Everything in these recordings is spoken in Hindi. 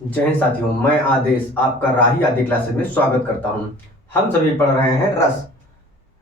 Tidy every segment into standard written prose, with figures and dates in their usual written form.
जय हिंद साथियों, मैं आदेश आपका राही आदि क्लासेस में स्वागत करता हूं। हम सभी पढ़ रहे हैं रस।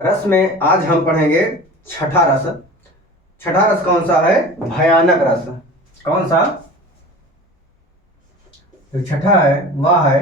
रस में आज हम पढ़ेंगे छठा रस। छठा रस कौन सा है? भयानक रस। कौन सा? जो छठा है वह है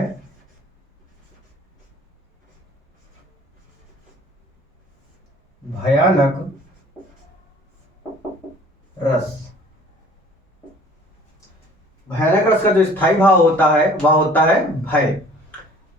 भयानक रस। भयानक रस का जो स्थायी भाव होता है वह होता है भय।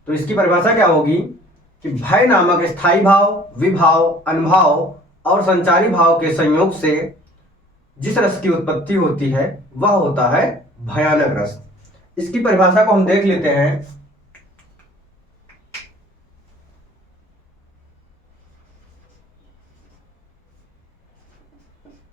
तो इसकी परिभाषा क्या होगी कि भय नामक स्थायी भाव, विभाव, अनुभाव और संचारी भाव के संयोग से जिस रस की उत्पत्ति होती है वह होता है भयानक रस। इसकी परिभाषा को हम देख लेते हैं।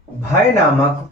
भय नामक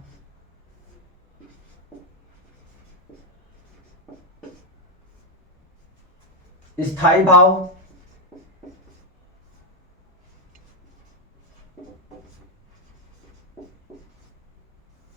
स्थायी भाव,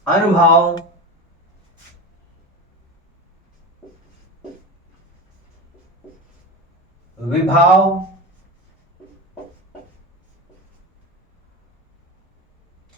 अनुभाव, विभाव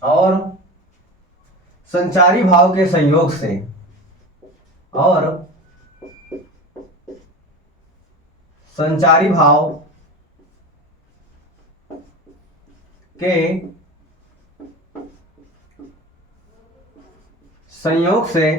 और संचारी भाव के संयोग से और संचारी भाव के संयोग से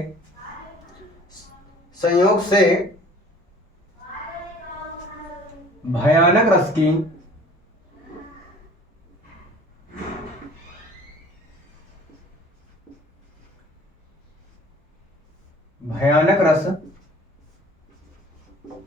भयानक रस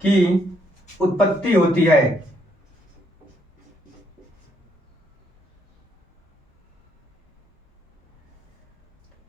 की उत्पत्ति होती है।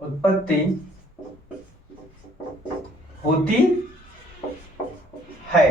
उत्पत्ति होती है।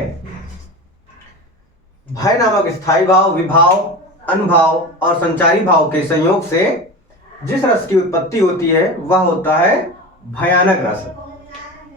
भय नामक स्थायी भाव, विभाव, अनुभाव और संचारी भाव के संयोग से जिस रस की उत्पत्ति होती है वह होता है भयानक रस।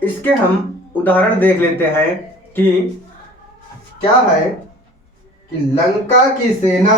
इसके हम उदाहरण देख लेते हैं कि क्या है कि लंका की सेना,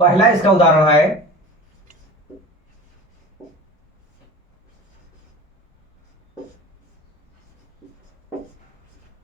पहला इसका उदाहरण है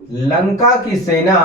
लंका की सेना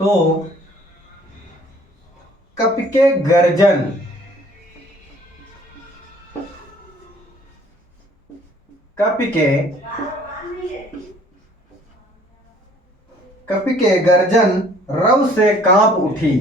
तो कप के गर्जन गर्जन रव से कांप उठी।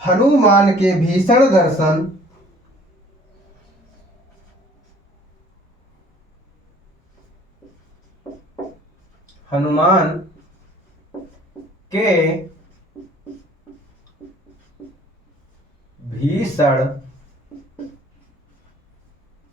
हनुमान के भीषण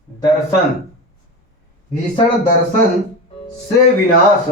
दर्शन भीषण दर्शन से विनाश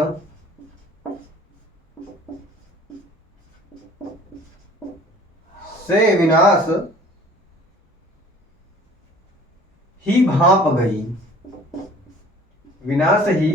ही भाप गई। विनाश ही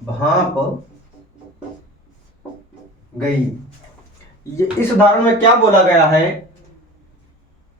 भाप गई। ये इस उदाहरण में क्या बोला गया है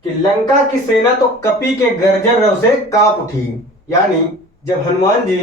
कि लंका की सेना तो कपि के गर्जन रव से कांप उठी। यानी जब हनुमान जी,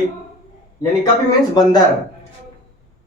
यानी कपि मीन्स बंदर,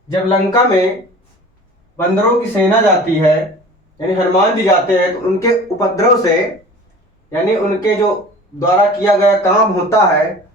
जब लंका में बंदरों की सेना जाती है, यानी हनुमान जी जाते हैं, तो उनके उपद्रव से, यानी उनके जो द्वारा किया गया काम होता है,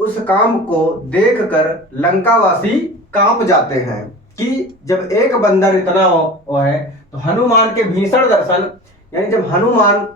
उस काम को देखकर लंकावासी कांप जाते हैं कि जब एक बंदर इतना हो है तो हनुमान के भीषण दर्शन, यानी जब हनुमान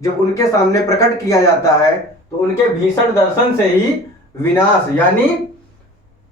जब उनके सामने प्रकट किया जाता है तो उनके भीषण दर्शन से ही विनाश, यानी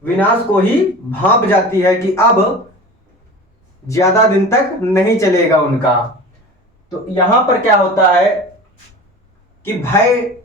विनाश को ही भांप जाती है कि अब ज्यादा दिन तक नहीं चलेगा उनका। तो यहां पर क्या होता है कि भय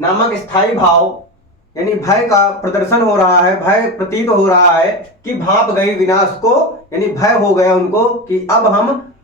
नामक स्थायी भाव यानी भय का प्रदर्शन हो रहा है, भय प्रतीत हो रहा है कि भाप गई विनाश को, यानी भय हो गया उनको कि अब हम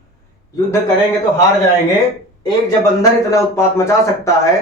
युद्ध करेंगे तो हार जाएंगे। एक जब अंदर इतना उत्पात मचा सकता है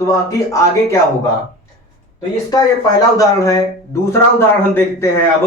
तो बाकी आगे क्या होगा। तो इसका ये पहला उदाहरण है। दूसरा उदाहरण हम देखते हैं अब।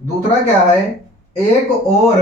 दूसरा क्या है, एक और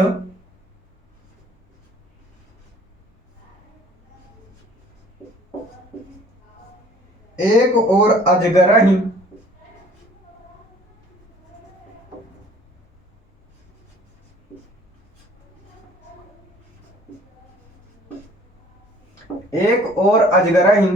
अजगरही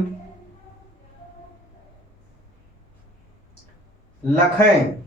लखें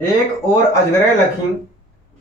एक और अजगरे लखी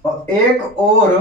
और एक और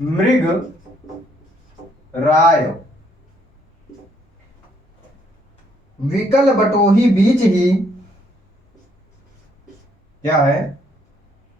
मृग राय विकल बटोही बीच ही क्या है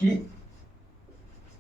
कि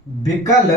विकल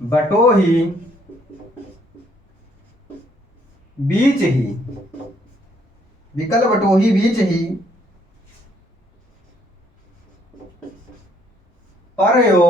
बटोही बीच ही, विकल बटोही बीच ही परयो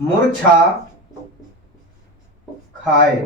मूर्छा खाए।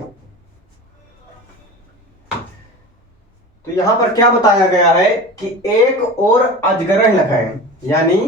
तो यहां पर क्या बताया गया है कि एक और अजगर लखें, यानी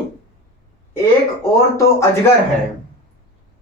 एक और तो अजगर है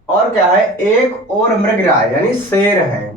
और क्या है, एक और मृगराय यानी शेर है।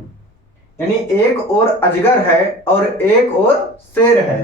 यानी एक और अजगर है और एक और शेर है।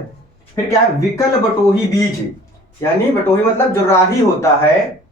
फिर क्या है, विकल बटोही बीच, यानी बटोही मतलब जो राही होता है,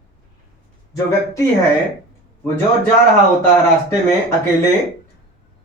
जो व्यक्ति है वो जो जा रहा होता है रास्ते में अकेले,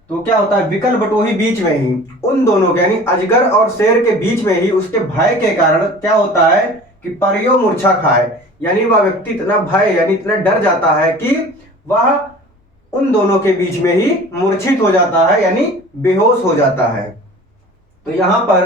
तो क्या होता है, विकल बटोही बीच में ही उन दोनों के यानी अजगर और शेर के बीच में ही उसके भय के कारण क्या होता है कि परियो मूर्छा खाए, यानी वह व्यक्ति इतना भय यानी इतना डर जाता है कि वह उन दोनों के बीच में ही मूर्छित हो जाता है, यानी बेहोश हो जाता है। तो यहां पर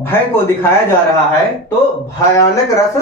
भय को दिखाया जा रहा है, तो भयानक रस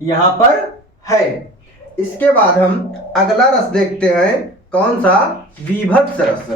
यहां पर है। इसके बाद हम अगला रस देखते हैं, कौन सा, विभत्स रस।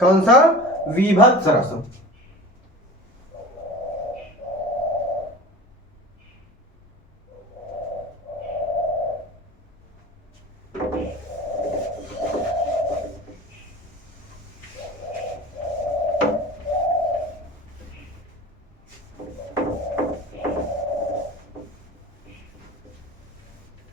कौन सा, विभत्स रस।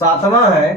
सातवां है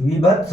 विभत्स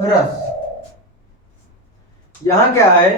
रस। यहां क्या है,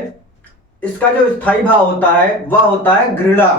इसका जो स्थायी भाव होता है वह होता है घृणा,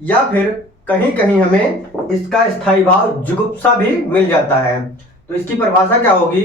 या फिर कहीं कहीं हमें इसका स्थायी भाव जुगुप्सा भी मिल जाता है। तो इसकी परिभाषा क्या होगी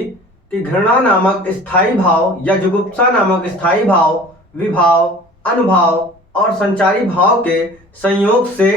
कि घृणा नामक स्थायी भाव या जुगुप्सा नामक स्थायी भाव विभाव, अनुभाव और संचारी भाव के संयोग से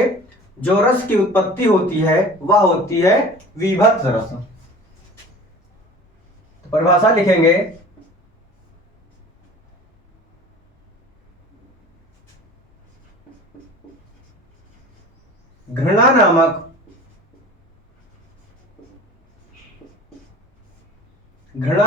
जो रस की उत्पत्ति होती है वह होती है विभत्स रस। तो परिभाषा लिखेंगे, घृणा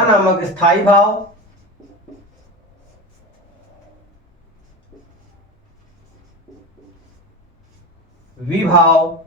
नामक स्थायी भाव विभाव,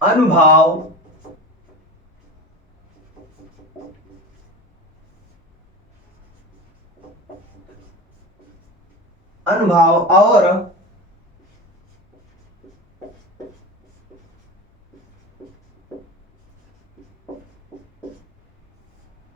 अनुभाव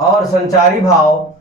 और संचारी भाव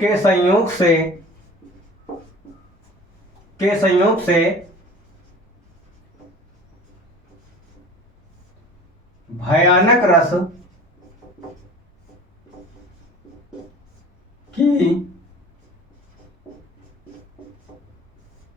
के संयोग से भयानक रस की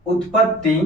उत्पत्ति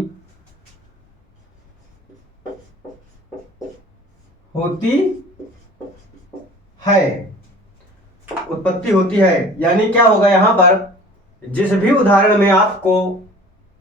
होती है। यानी क्या होगा यहां पर, जिस भी उदाहरण में आपको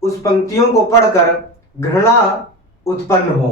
उस पंक्तियों को पढ़कर घृणा उत्पन्न हो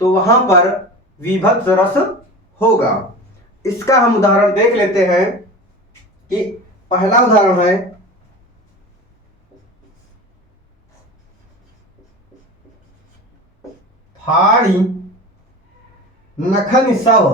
तो वहां पर विभत्स रस होगा। इसका हम उदाहरण देख लेते हैं कि पहला उदाहरण है फाड़ी नखनि सव,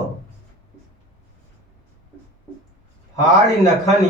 फाड़ी नखनि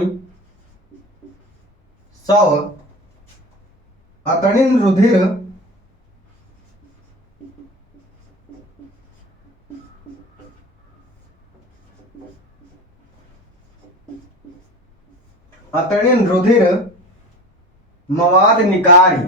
सव अतणिन रुधिर अतणिन रुधिर मवाद निकारी।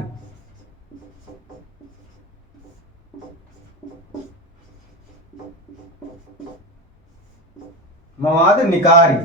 मवाद निकारी।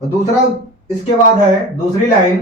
और दूसरा इसके बाद है दूसरी लाइन,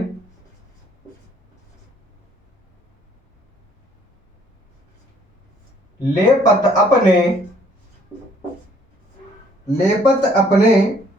लेपत अपने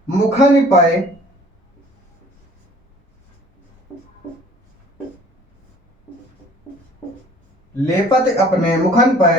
मुखन पे लेपत अपने मुखन पर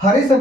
हरिस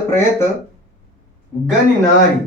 प्रेत गनि नारी।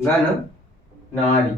गण नारी।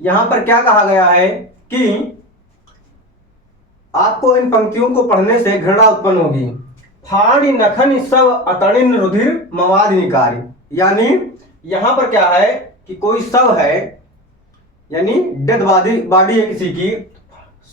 यहां पर क्या कहा गया है कि आपको इन पंक्तियों को पढ़ने से घृणा उत्पन्न होगी। फाड़ी नखन सब अतणिन रुधिर मवाद निकारी। यानी यहां पर क्या है कि कोई शव है, यानी डेड बॉडी है किसी की,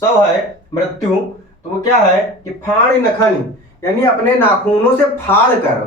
शव है, मृत्यु, तो वो क्या है कि फाड़ी नखन यानी अपने नाखूनों से फाड़ कर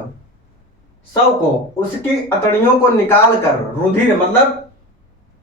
शव को, उसकी अतड़ियों को निकाल कर, रुधिर मतलब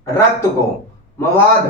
रक्त को, मवाद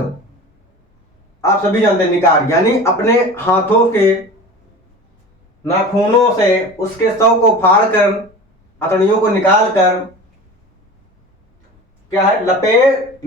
आप सभी जानते हैं निकार, यानी अपने हाथों के नाखूनों से उसके शव को फाड़ कर, अतड़ियों को निकाल कर क्या है लपेट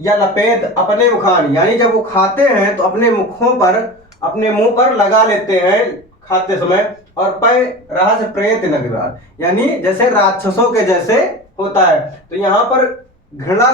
या लपेट अपने मुखान, यानी जब वो खाते हैं तो अपने मुखों पर, अपने मुंह पर लगा लेते हैं खाते समय, और पै रहस्य प्रेत नगरा, यानी जैसे राक्षसों के जैसे होता है। तो यहां पर घृणा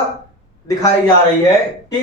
दिखाई जा रही है कि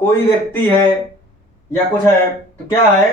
कोई व्यक्ति है या कुछ है तो क्या है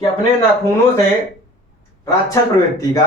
कि अपने नाखूनों से, राक्षस प्रवृत्ति का,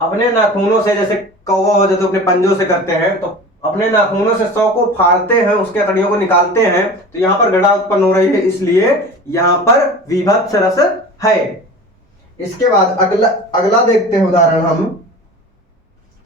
अपने नाखूनों से, जैसे कौवा हो जाए तो अपने पंजों से करते हैं, तो अपने नाखूनों से शव को फाड़ते हैं, उसके अतड़ियों को निकालते हैं, तो यहाँ पर घृणा उत्पन्न हो रही है, इसलिए यहाँ पर विभत्स रस है। इसके बाद अगला देखते हैं उदाहरण हम।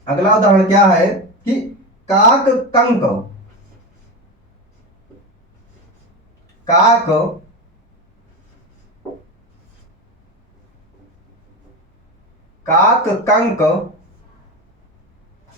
अगला उदाहरण क्या है कि काक कंक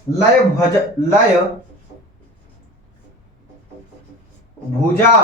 लय भुजा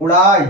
उड़ाई।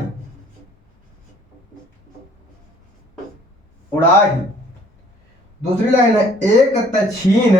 दूसरी लाइन है एक तछीन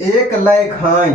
एक लय खाई।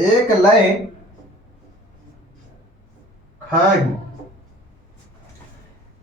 एक लय खाई।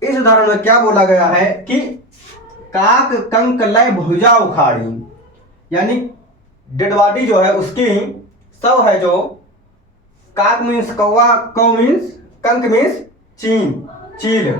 इस उदाहरण में क्या बोला गया है कि काक कंक लय भुजा उखाड़ी, यानी डेड बॉडी जो है उसकी शव है, जो काक मीन्स कौवा, कौ मीन्स कंक मीन्स चील,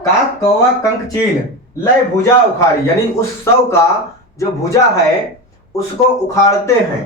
काक कौवा कंक चील, लय भुजा उखाड़ी, यानी उस शव का जो भुजा है उसको उखाड़ते हैं।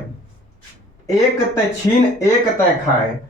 एक तय छीन एक तय खाए,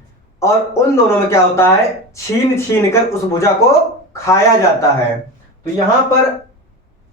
और उन दोनों में क्या होता है, छीन छीन कर उस भुजा को खाया जाता है। तो यहां पर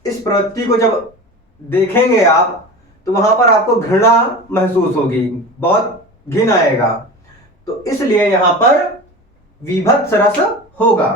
इस प्रवृत्ति को जब देखेंगे आप तो वहां पर आपको घृणा महसूस होगी, बहुत घिन आएगा। तो इसलिए यहां पर विभत्स रस होगा।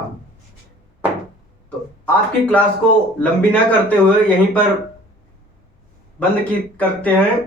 तो आपकी क्लास को लंबी ना करते हुए यहीं पर बंद करते हैं।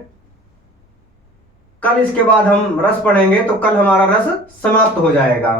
कल इसके बाद हम रस पढ़ेंगे, तो कल हमारा रस समाप्त हो जाएगा।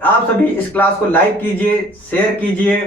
आप सभी इस क्लास को लाइक कीजिए, शेयर कीजिए,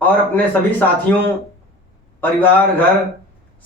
और अपने सभी साथियों, परिवार, घर,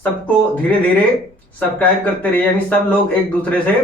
सबको धीरे धीरे सब्सक्राइब करते रहिए, यानी सब लोग एक दूसरे से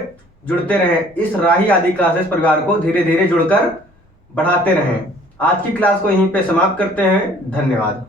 जुड़ते रहें। इस राही आदि क्लासेस परिवार को धीरे धीरे जुड़कर बढ़ाते रहें। आज की क्लास को यहीं पे समाप्त करते हैं। धन्यवाद।